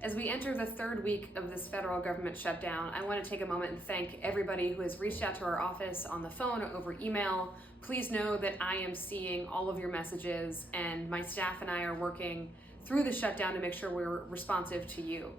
As we enter the third week of this federal government shutdown, I want to take a moment and thank everybody who has reached out to our office on the phone or over email. Please know that I am seeing all of your messages, and my staff and I are working through the shutdown to make sure we're responsive to you.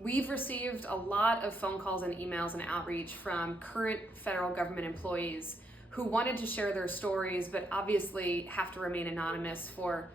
We've received a lot of phone calls and emails and outreach from current federal government employees who wanted to share their stories, but obviously have to remain anonymous for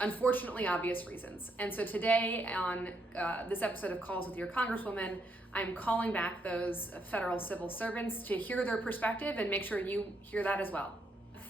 unfortunately obvious reasons. And so today on this episode of Calls With Your Congresswoman, I'm calling back those federal civil servants to hear their perspective and make sure you hear that as well.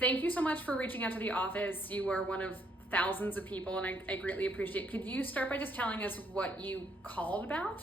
Thank you so much for reaching out to the office. You are one of thousands of people, and I greatly appreciate it. Could you start by just telling us what you called about?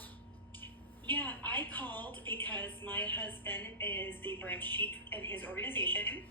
Yeah, I called because my husband is the branch chief in his organization,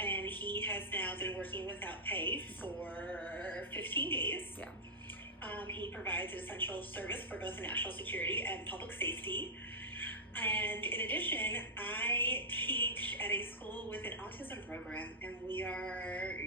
and he has now been working without pay for 15 days. Yeah. He provides an essential service for both national security and public safety. And in addition, I teach at a school with an autism program, and we are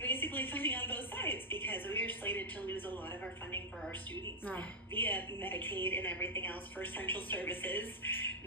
basically fighting on both sides because we are slated to lose a lot of our funding for our students via Medicaid and everything else for essential services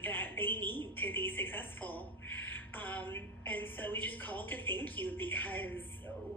that they need to be successful. And so we just called to thank you because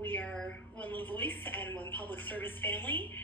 we are one voice and one public service family.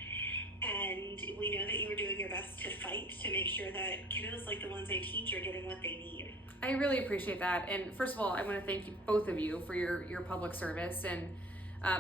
And we know that you are doing your best to fight to make sure that kiddos like the ones I teach are getting what they need. I really appreciate that. And first of all, I want to thank you, both of you, for your public service. And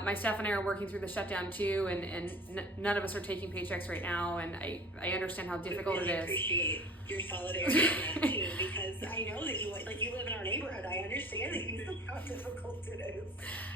my staff and I are working through the shutdown too, and none of us are taking paychecks right now. And I understand how difficult it is. I Appreciate your solidarity on that too, because I know that you live in our neighborhood. I understand that you know how difficult it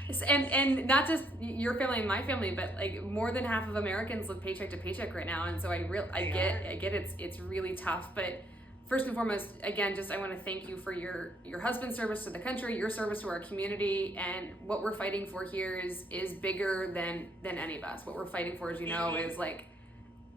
is. And not just your family and my family, but like more than half of Americans live paycheck to paycheck right now. And so I get it's really tough. But first and foremost, again, just I want to thank you for your husband's service to the country, your service to our community, and what we're fighting for here is bigger than any of us. What we're fighting for, as you know,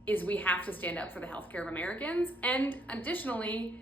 is we have to stand up for the healthcare of Americans. And additionally,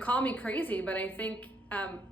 call me crazy, but I think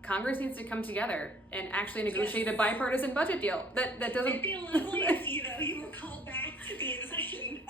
Congress needs to come together and actually negotiate a bipartisan budget deal. That doesn't. It'd be lovely if you were called back to be in session.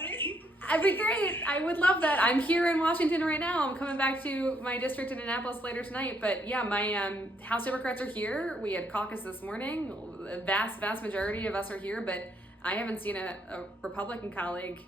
That'd be great. I would love that. I'm here in Washington right now. I'm coming back to my district in Annapolis later tonight. But yeah, my House Democrats are here. We had caucus this morning. The vast majority of us are here, but I haven't seen a Republican colleague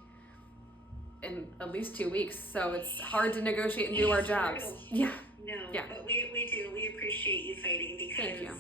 in at least 2 weeks. So it's hard to negotiate and do our jobs. Yeah. No, yeah. But we do. We appreciate you fighting because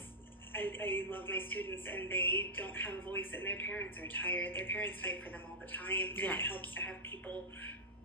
I love my students, and they don't have a voice, and their parents are tired. Their parents fight for them all the time, and it helps to have people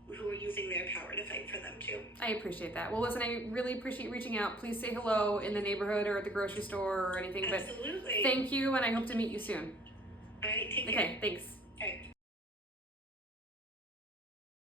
who are using their power to fight for them too. I appreciate that. Well, listen, I really appreciate reaching out. Please say hello in the neighborhood or at the grocery store or anything. Absolutely. But thank you, and I hope to meet you soon. All right, take care. Okay, thanks.